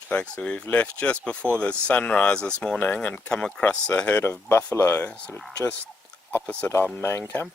Folks, so we've left just before the sunrise this morning and come across a herd of buffalo sort of just opposite our main camp.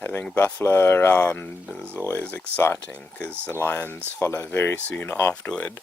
Having buffalo around is always exciting because the lions follow very soon afterward.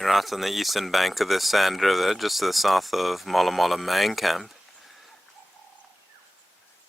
We're out on the eastern bank of the Sand River, just to the south of Mola Mola main camp.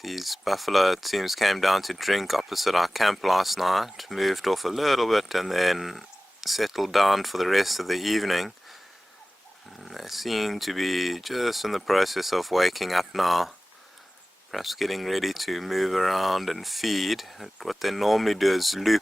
These buffalo, it seems, came down to drink opposite our camp last night, moved off a little bit and then settled down for the rest of the evening. And they seem to be just in the process of waking up now, perhaps getting ready to move around and feed. What they normally do is loop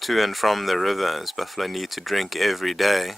to and from the river, as buffalo need to drink every day.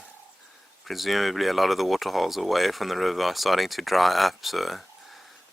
Presumably a lot of the waterholes away from the river are starting to dry up, so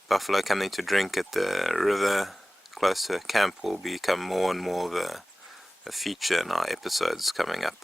buffalo coming to drink at the river close to camp will become more and more of a feature in our episodes coming up.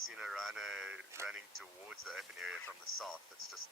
Seen a rhino running towards the open area from the south. It's just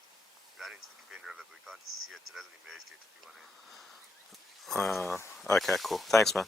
running to the Kapin River, but we can't see it. It hasn't emerged yet if you want to. Okay, cool. Thanks, man.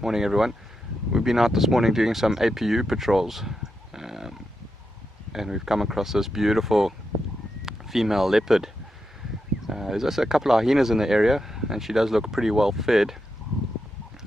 Morning everyone. We've been out this morning doing some APU patrols. And we've come across this beautiful female leopard There's also a couple of hyenas in the area, and she does look pretty well fed.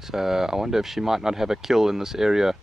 So I wonder if she might not have a kill in this area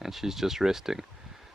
and she's just resting.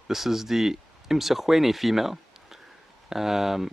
This is the Imsachweni female. Her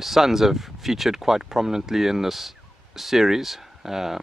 sons have featured quite prominently in this series, but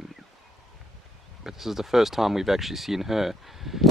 this is the first time we've actually seen her.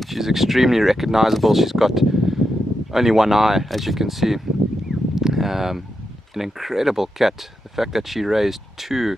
She's extremely recognizable. She's got only one eye, as you can see. An incredible cat. The fact that she raised two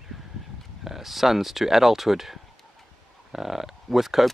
sons to adulthood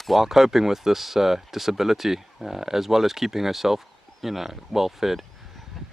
while coping with this disability, as well as keeping herself, well fed.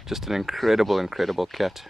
Just an incredible cat.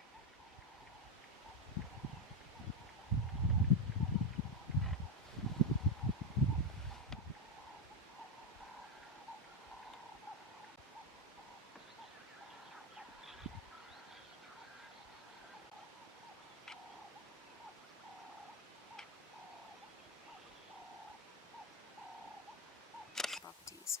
Properties.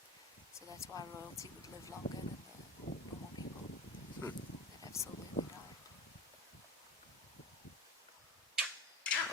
So that's why royalty would live longer than the normal people that have silver in their eye.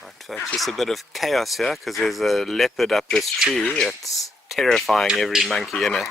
Right, folks, just a bit of chaos here because there's a leopard up this tree. It's terrifying every monkey in it.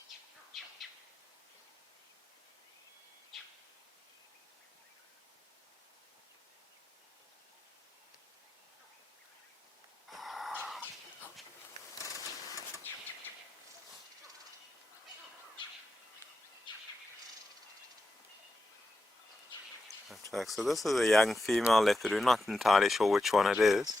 So this is a young female leopard. We're not entirely sure which one it is.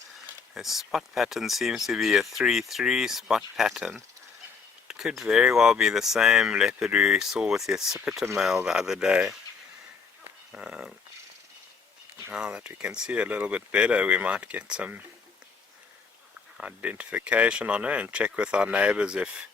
Its spot pattern seems to be a 3-3 spot pattern. It could very well be the same leopard we saw with the Seperate male the other day. Now that we can see a little bit better, we might get some identification on her and check with our neighbors if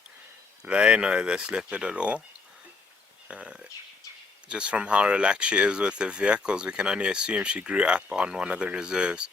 they know this leopard at all. Just from how relaxed she is with the vehicles, we can only assume she grew up on one of the reserves.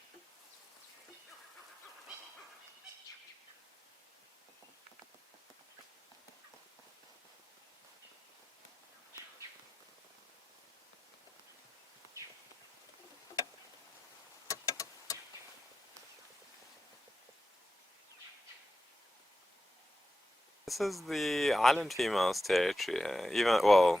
This is the island female's territory, even though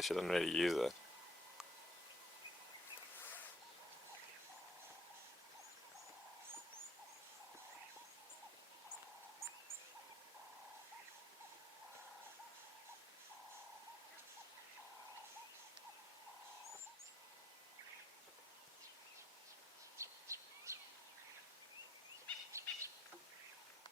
she doesn't really use it.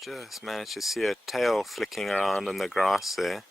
Just managed to see her tail flicking around in the grass there.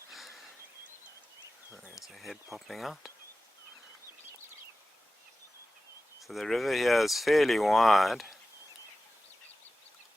There's her head popping out. So the river here is fairly wide.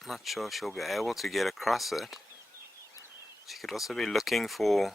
Not sure if she'll be able to get across it. She could also be looking for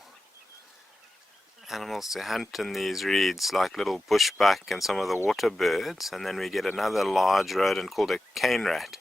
animals to hunt in these reeds, like little bushbuck and some of the water birds. And then we get another large rodent called a cane rat.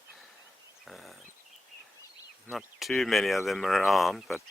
Not too many of them around, but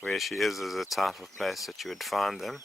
where she is a type of place that you would find them.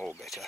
All better.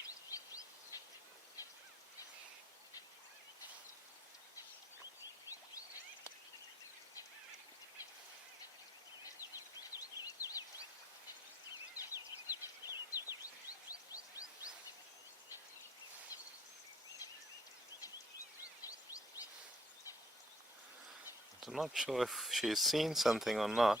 I'm not sure if she's seen something or not,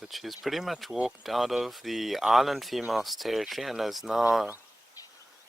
but she's pretty much walked out of the island female's territory and is now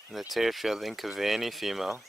in the territory of the Incaverni female.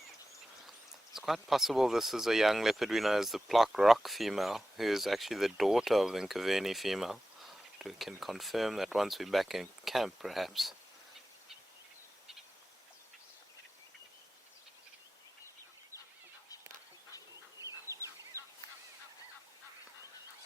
It's quite possible this is a young leopard we know as the Plock Rock female, who is actually the daughter of the Incaverni female. We can confirm that once we're back in camp, perhaps.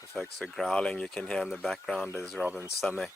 So folks, the growling you can hear in the background is Robin's stomach.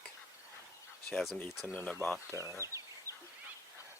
She hasn't eaten in about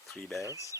3 days,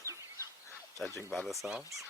judging by the sounds.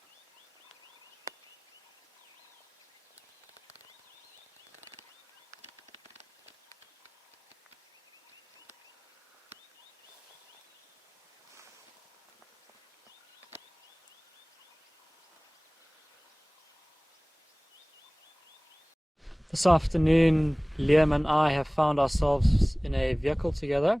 This afternoon, Liam and I have found ourselves in a vehicle together,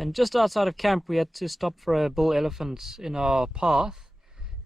and just outside of camp we had to stop for a bull elephant in our path,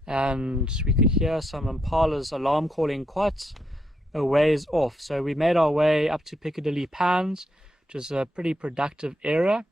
and we could hear some impalas alarm calling quite a ways off. So we made our way up to Piccadilly-Pans, which is a pretty productive area,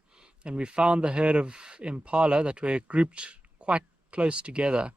and we found the herd of impala that were grouped quite close together.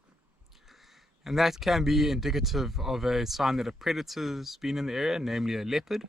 And that can be indicative of a sign that a predator's been in the area, namely a leopard,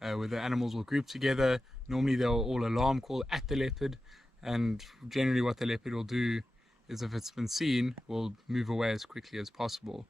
where the animals will group together. Normally they'll all alarm call at the leopard, and generally what the leopard will do is, if it's been seen, will move away as quickly as possible.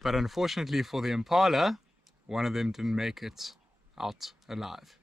But unfortunately for the impala, one of them didn't make it out alive.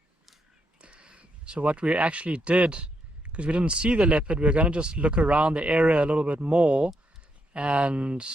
So what we actually did, because we didn't see the leopard, we were going to just look around the area a little bit more, and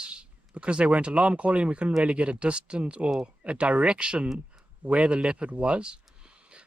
because they weren't alarm calling, we couldn't really get a distance or a direction where the leopard was.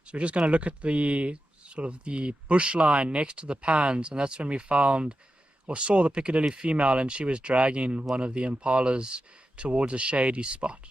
So we're just going to look at the sort of the bush line next to the pans, and that's when we found or saw the Piccadilly female, and she was dragging one of the impalas towards a shady spot.